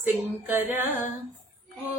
శంకర ఓ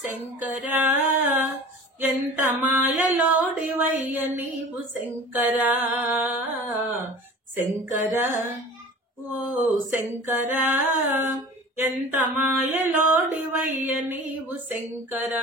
శంకర ఎంత మాయలోడివయ్య నీవు శంకర శంకర ఓ శంకర ఎంత మాయలోడివయ్య నీవు శంకర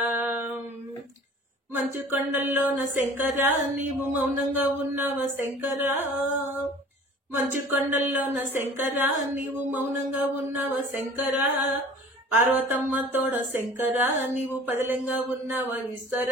మంచు కొండల్లోన శంకర నీవు మౌనంగా ఉన్నావా శంకర మంచు కొండల్లోన శంకర నీవు మౌనంగా ఉన్నావా శంకర పార్వతమ్మ తోడ శంకర నీవు పదిలంగా ఉన్నావా ఈశ్వర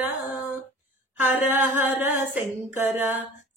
హర హర శంకర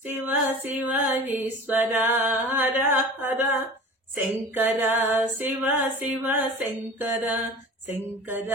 శివ శివ ఈశ్వర హర హర శంకర శివ శివ శంకర శంకర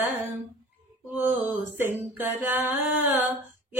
ఓ శంకర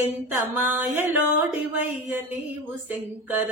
ఎంత మాయలోడివయ్య నీవు శంకర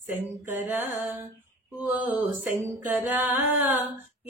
శంకర ఓ శంకర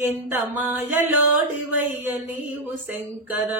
ఎంత మాయలోడివయ్య నీవు శంకర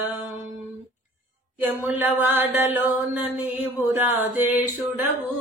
యములవాడలోన నీవు రాజేశుడవు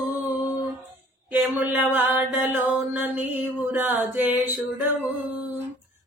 యములవాడలోన నీవు రాజేశుడవు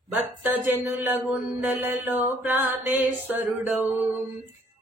భక్తజనుల గుండెలలో ప్రాణేశ్వరుడవు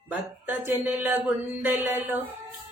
భక్తజనుల గుండెలలో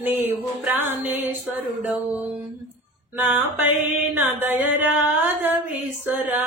నీవు ప్రాణేశ్వరుడవు నాపైన దయరాధవీశ్వరా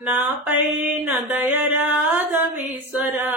నాపైన దయరాధవీశ్వరా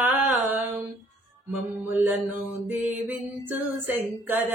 మమ్ములను దీవించు శంకర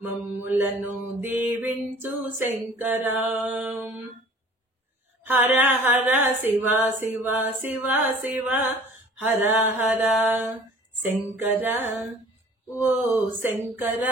మమ్ములను దీవించు శంకర హర హర శివ శివ శివ శివ హర హర శంకర ఓ శంకర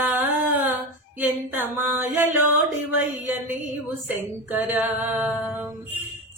ఎంత మాయలోడివయ్య నీవు శంకర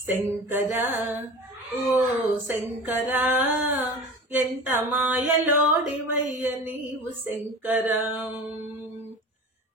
శంకర ఓ శంకర ఎంత మాయలోడివయ్య నీవు శంకర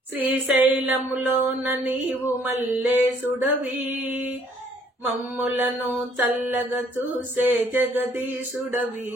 శ్రీశైలములోన నీవు మల్లేశుడవి మమ్ములను చల్లగా చూసే జగదీశుడవి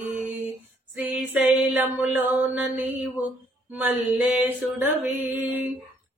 శ్రీశైలములోన నీవు మల్లేశుడవి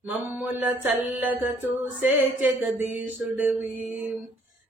మమ్ముల చల్లగా చూసే జగదీశుడవి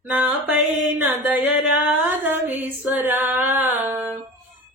నాపైన దయరాధవీశ్వరా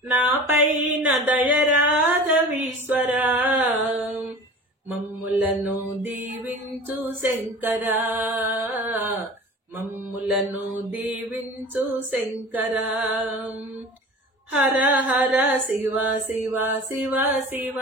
నాపైన దయరాధవీశ్వరా మమ్ములను దీవించు శంకర మమ్ములను దీవించు శంకర హర హర శివ శివ శివ శివ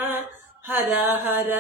హర హర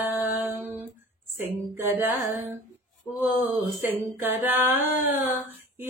శంకర ఓ శంకర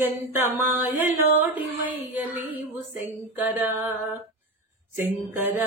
ఎంత మాయలోడివయ్య నీవు శంకర శంకర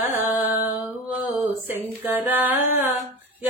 ఓ శంకర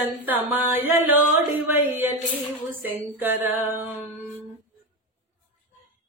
ఎంత మాయలోడివయ్య నీవు శంకర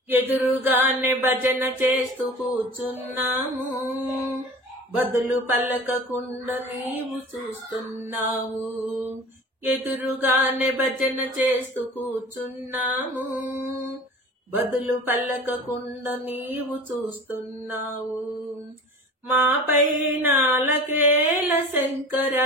ఎదురుగానే భజన చేస్తూ కూర్చున్నాము బదులు పలకకుండా నీవు చూస్తున్నావు ఎదురుగానే భజన చేస్తూ కూర్చున్నాము బదులు పలకకుండా నీవు చూస్తున్నావు మాపైన అలకేల శంకర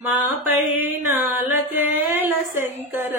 మాపైన అలకేల శంకర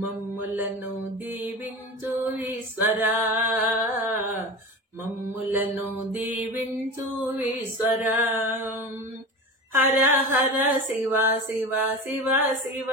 మమ్ములను దీవించు ఈశ్వరా మమ్ములను దీవించు ఈశ్వరా హర హర శివ శివ శివ శివ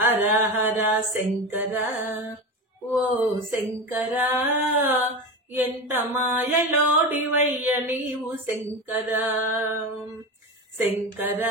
హర హర శంకర ఓ శంకర ఎంత మాయలోడివయ్య నీవు శంకర శంకర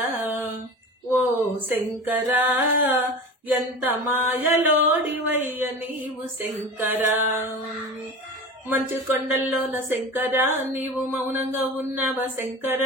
ఓ శంకర ఎంత మాయలోడివయ్య నీవు శంకర మంచు కొండల్లోన శంకర నీవు మౌనంగా ఉన్నావా శంకర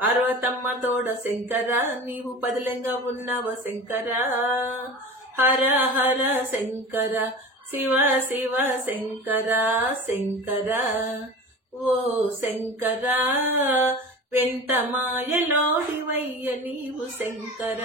పార్వతమ్మ తోడ శంకర నీవు పదిలంగా ఉన్నావా శంకర హర హర శంకర శివ శివ శంకర శంకర ఓ శంకర వెంట మాయలోడివయ్య నీవు శంకర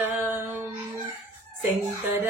శంకర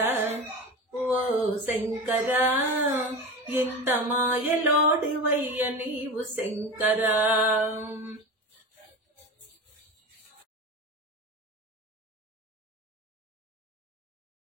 ఓ శంకర ఎంత మాయలోడివయ్య నీవు శంకర